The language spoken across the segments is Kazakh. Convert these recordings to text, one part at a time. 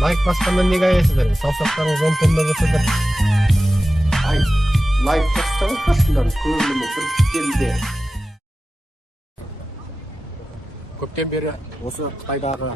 Лайк басқаннан неге аясыздар? Саусақтарыңыз 10 томда болса да. Ай, лайк бассаңыз башындан көңіліме бір келді. Көптен бері осы Қытайдағы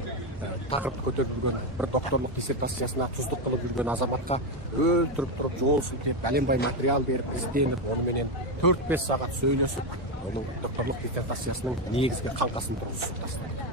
тақырыпты көтеріп жүрген бір докторлық диссертациясына тұздық қылып жүрген азаматқа өлтіріп тұрып жол сілтеп бәленбай материал беріп ізденіп оныменен 4-5 сағат сөйлесіп оның докторлық диссертациясының негізгі қаңқасын тұрғызып тастады.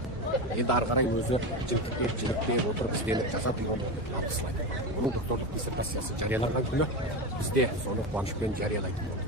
Енді ары қарай өзі жіліктеп отырып ізденіп жазады оны алғыслайды. Оның докторлық диссертациясы жарияланған күні бізде соны қуанышпен жариялайтын болды.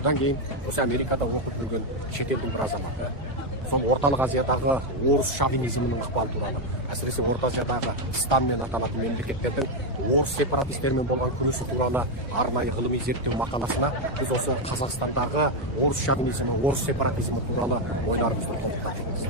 Одан кейін осы Америкада оқып жүрген шетелдің бір азаматы сол орталық Азиядағы орыс шовинизмінің ықпалы туралы, әсіресе Орта Азиядағы Истанмен аталатын мемлекеттердің орыс сепаратистермен болған күресі туралы арнайы ғылыми зерттеу мақаласына біз осы Қазақстандағы орыс шовинизмі, орыс сепаратизмі туралы ойларымызды толықтап жүрміз.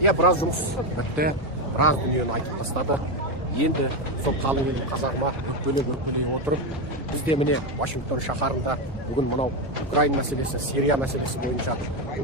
Біраз жұмыс бітті, біраз дүниені айтып тастады. Енді сол қалың елдің қазағыма өкпелей отырып, бізде міне Вашингтон шаһарында бүгін мынау Украина мәселесі, Сирия мәселесі бойынша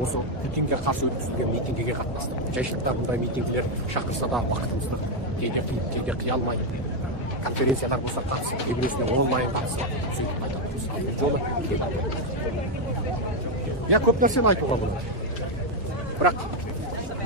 осы Путинге қарсы өткізілген митингіге қатынастық. Жайшылықта бұндай митингілер шақырса да вақытымызды кейде қия алмай, конференциялар болса қатысып, кейбіреусіне онлайн қатысып, сөйтіп айтамыз. Жолы көп нәрсені айтуға болады. Бірақ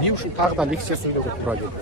не үшін тағы да лекция сөйлеуге тура келді?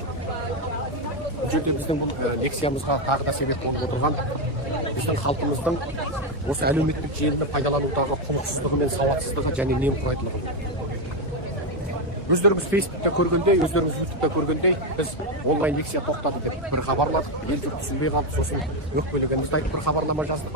Бұл жерде біздің бұл лекциямызға тағы да себеп болып отырған біздің халқымыздың осы әлеуметтік желіні пайдаланудағы құлықсыздығы мен сауатсыздығы және немқұрайдылығы. Өздеріңіз Фейсбукта көргендей, өздеріңіз Ютубта көргендей, біз онлайн лекция тоқтады деп бір хабарладық. Ел жұрт түсінбей қалды, сосын өкпелегенімізді айтып бір хабарлама жаздық.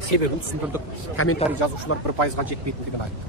Себебін түсіндірдік, комментарий жазушылар 1%-ға жетпейтіндігін айттық.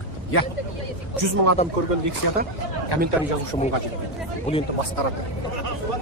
100 мың адам көрген лекцияда комментарий жазушы 1000-ға жетпейді. Бұл енді масқара.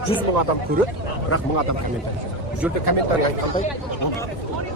100 мың адам көреді, бірақ 1000 адам комментарий жазады. Бұл жерде комментарий айтқандай,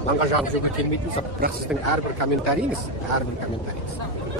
нанға жағып жеуге келмейтін зат, бірақ сіздің әрбір комментарийіңіз,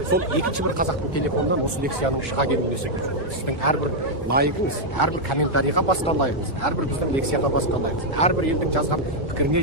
сол екінші бір қазақтың телефонынан осы лекцияның шыға келуіне себеп болды. Сіздің әрбір лайығыңыз, әрбір комментарийға басқан лайығыңыз, әрбір біздің лекцияға басқан лайығыңыз, әрбір елдің жазған пікіріне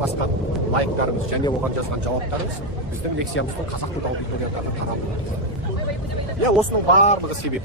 басқан лайықтарыңыз және оған жазған жауаптарыңыз біздің лекциямыздың қазақтың аудиториядағы таралуы. Осының барлығы себеп.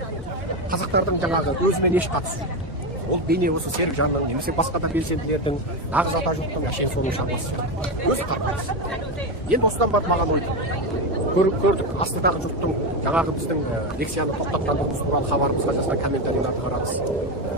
Қазақтардың жаңағы өзімен еш қатысы жоқ. Ол бейне осы Серікжанның немесе басқа да белсенділердің, нағыз ата жұрттың әшейін соның шаруасы. Өзі қарпайсы. Енді осыдан барып маған ойды. Көрдік, астыдағы жұрттың жаңағы біздің лекцияны тоқтатқандығымыз туралы хабарымызға жазған комментарийларды қараңыз.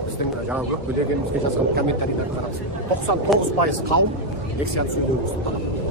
Біздің жаңағы өкпелегенімізге жазған комментарийларды қараңыз. 99% қауым лекцияны сөйлеуімізді талап етті.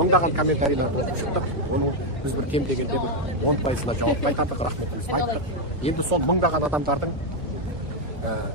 Мыңдаған комментарийларды оқып шықтық. Оның біз бір кем дегенде 10%-ына жауап қайтардық, рахметімізді айттық. Енді сол мыңдаған адамдардың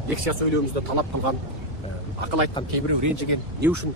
лекция сөйлеуімізді талап қылған, ақыл айтқан кейбіреу ренжіген, не үшін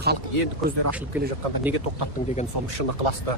халық енді көздері ашылып келе жатқанда неге тоқтаттың деген соның шын ықыласты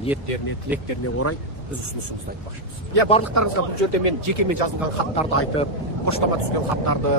ниеттеріне, тілектеріне орай біз ұсынысымызды айтпақшымыз. Барлықтарыңызға бұл жерде мен жекеме жазылған хаттарды айтып, поштама түскен хаттарды,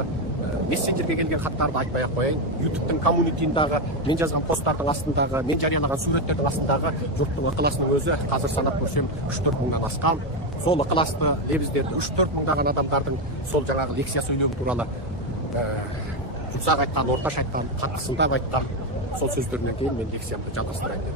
мессенджерге келген хаттарды айтпай-ақ қояйын. ютубтың коммунитиндағы мен жазған посттардың астындағы, мен жариялаған суреттердің астындағы жұрттың ықыласының өзі қазір санап көрсем 3-4 мыңнан асқан. Сол ықыласты лебіздерді 3-4 мыңдаған адамдардың сол жаңағы лекция сөйлеуі туралы жұмсақ айтқан, орташа айтқан, қаттысындап айтқан сол сөздерінен кейін мен лекциямды жалғастырайын деп.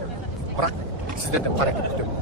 Бірақ сіздерден қарекет күтемін.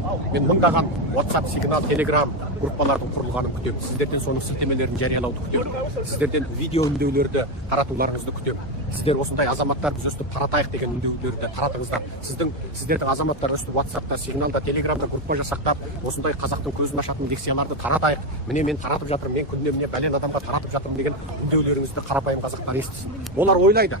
Мен мыңдаған WhatsApp, Signal, Telegram группалардың құрылғанын күтемін. Сіздерден соның сілтемелерін жариялауды күтемін. Сіздерден видео үндеулерді таратуларыңызды күтемін. Сіздер осындай азаматтар біз өстіп таратайық деген үндеулерді таратыңыздар. Сіздердің азаматтар өстіп WhatsAppта, Signalда, Telegramда группа жасақтап, осындай қазақтың көзін ашатын лекцияларды таратайық. Міне мен таратып жатырмын, мен күніне міне бәлен адамға таратып жатырмын деген үндеулеріңізді қарапайым қазақтар естісін. Олар ойлайды.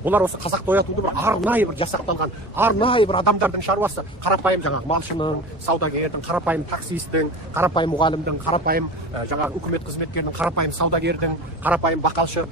Олар осы қазақты оятуды бір арнайы бір жасақталған, арнайы бір адамдардың шаруасы. Қарапайым жаңағы малшының, саудагердің, қарапайым таксистің, қарапайым мұғалімдің, қарапайым жаңағы үкімет қызметкерінің, қарапайым саудагердің, қарапайым бақалшы,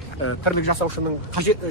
тірлік жасаушының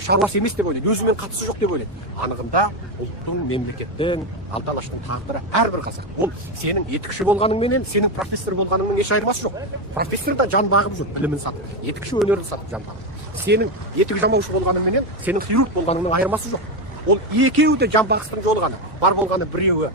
шаруасы емес деп ойлайды. Өзімен қатысы жоқ деп ойлайды. Анығында ұлттың, мемлекеттің, алты-алаштың тағдыры әрбір қазақ. Ол сенің етікші болғаныңменен, сенің профессор болғаныңның еш айырмасы жоқ. Профессор да жан бағып жүр, білімін сатып. Етікші өнерін сатып жан бағып. Сенің етік жамаушы болғаныңменен, сенің хирург болғаныңның айырмасы жоқ. Ол екеуі де жан бағыстың жолы ғана. Бар болғаны біреуі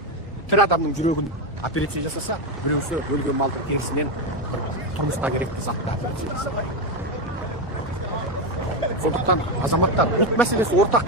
тірі адамның жүрегін операция жасаса, біреусі өлген малдың терісінен тұрмысқа керекті затты операция жасайды. Сондықтан азаматтар ұлт мәселесі ортақ.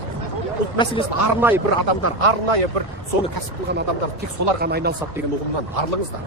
ұлт мәселесін арнайы бір адамдар, арнайы бір соны кәсіп қылған адамдар тек солар ғана айналысады деген ұғымнан арылыңыздар.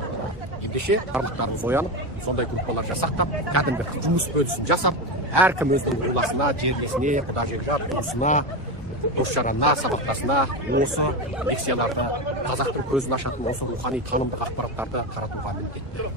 Ендеше барлықтарыңыз оянып, сондай группалар жасақтап, кәдімгі жұмыс бөлісін жасап, әркім өзінің руласына, жерлесіне, құда жекжат, туысына, дос-жаранына, сабақтасына осы лекцияларды, қазақтың көзін ашатын осы рухани танымдық ақпараттарды таратуға міндетті.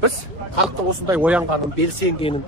Біз халықтың осындай оянғанын, белсенгенін,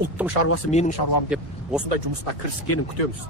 ұлттың шаруасы менің шаруам деп осындай жұмысқа кіріскенін күтеміз.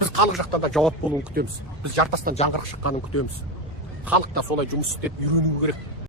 Біз халық жақтан да жауап болуын күтеміз. Біз жартастан жаңғырық шыққанын күтеміз. Халық та солай жұмыс істеп үйренуі керек.